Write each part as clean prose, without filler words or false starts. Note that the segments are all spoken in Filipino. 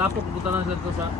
Tapok butanan sa ito sa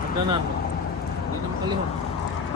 hagdanan. Hindi na makalihon.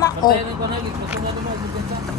Mao. Pantay na ko na, gusto mo naman, kumpiyansa.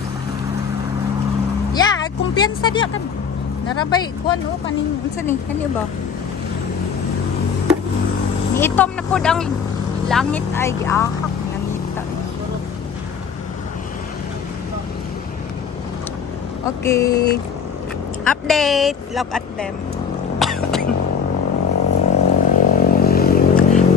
Ya, ay kumpiyansa diya kan. Narabay kuan o kaning unsa ni kani ba? Niitom na pud ang langit ay ahak langita. Okay. Update. Look at them.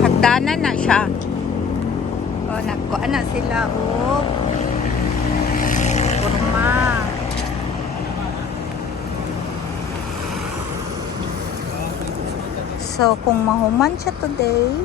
Hagdanan na siya. O, nagkuan na sila. O. Kurma. So, kung mahuman siya today,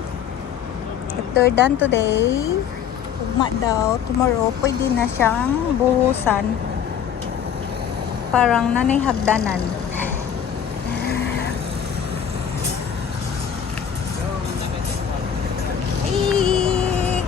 if they're done today, ugma daw, tomorrow, pwede na siyang buhusan. Parang nanay hagdanan. Hey!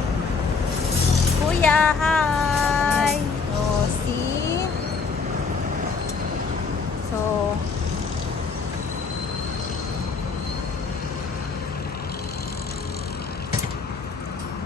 Kuya, hi! Oh, see? So,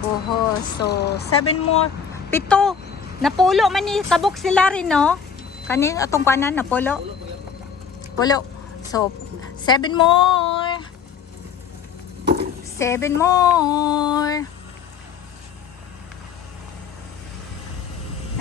buhos. So, 7 more. 7. Napulo man ni kabuk sila rin, no? Kaning atong kanan napulo. Pulo. So, 7 more. 7 more.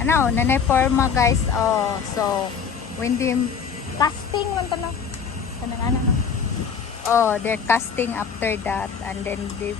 Ano, nanay forma guys. Oh, so, when the casting man to no? Kanang ano no? Oh, they're casting after that, and then they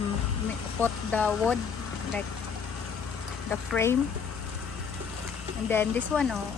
put the wood like the frame, and then this one, oh,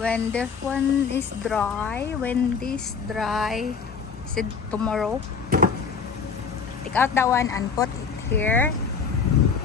when this one is dry, when this dry, said tomorrow, take out that one and put it here,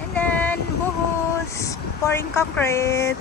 and then buhos, pouring concrete.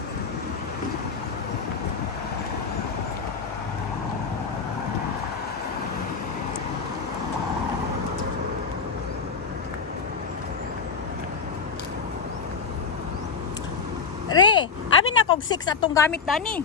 Re, abi na kog 6 atong gamit dani.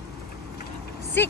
6.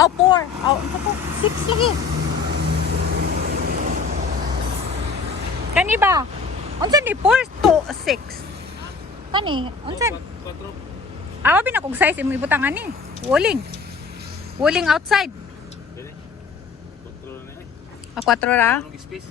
Oh, 4. Oh, ano po? 6 lagi. Kani ba? Unsa ni 4 to 6? Kani, unsa? 4. Abi na kog size imo ibutangan ni. Walling. Walling outside. Dili. 4 na eh. A 4 ra. Anong space?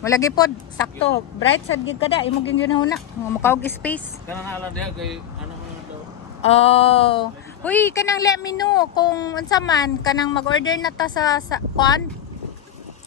Wala gipod, sakto. Bright sad gid kada imo gyud ginahuna. Makaog space. Kana na ala diha kay ano daw. Oh. Uy, kanang let me know kung unsa man kanang mag-order na ta sa kwan.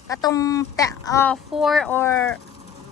Katong 4 or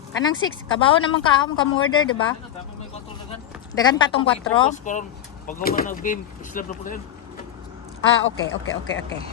kanang 6. Kabaw naman ka mo order, di ba? Dapat may 4 na gan. Dagan pa tong 4. Pag human ng game, slab na po din. Ah, okay.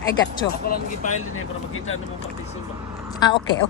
I got you. Ako lang gi-file din eh para makita ano mo practice ba. Ah, okay.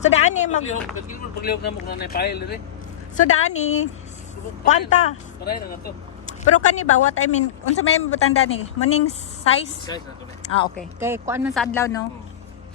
So daan ni Paglihok na mo na na-file din. So daan ni kwanta. Paray na to. Pero kani ba what I mean, unsa may butang daan ni? Muning size? Guys, na to. Ah, okay. Kay kuan man sa adlaw no.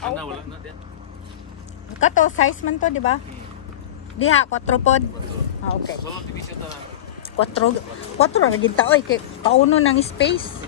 Ana wala na diyan. Kato size man to, di ba? Diha 4 pod. Ah, okay. Solo division ta. 4 ra gid ta oy kay kauno ng space.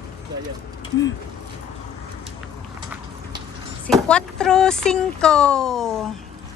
Si 4-5.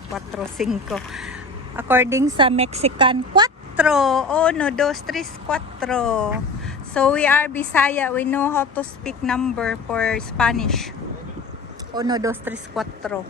4-5. According sa Mexican, 4. 1, 2, 3, 4. So we are Bisaya. We know how to speak number for Spanish. 1, 2, 3, 4.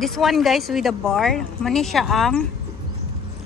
This one guys with a bar. Mani siya ang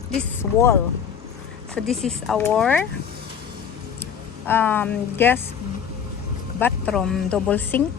this wall. So this is our guest bathroom, double sink,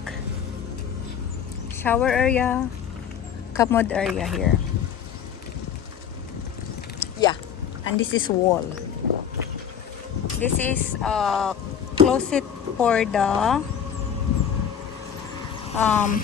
shower area, commode area here. Yeah, and this is wall. This is closet for the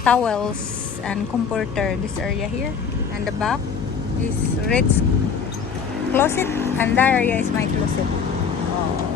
towels and comforter. This area here and the back is Red's closet, and that area is my closet. Oh.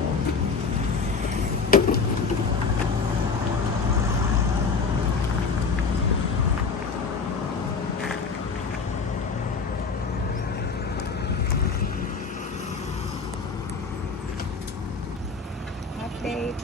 Update.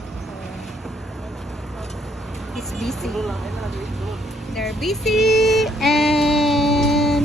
This is busy. They're busy and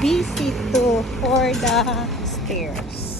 busy too for the stairs.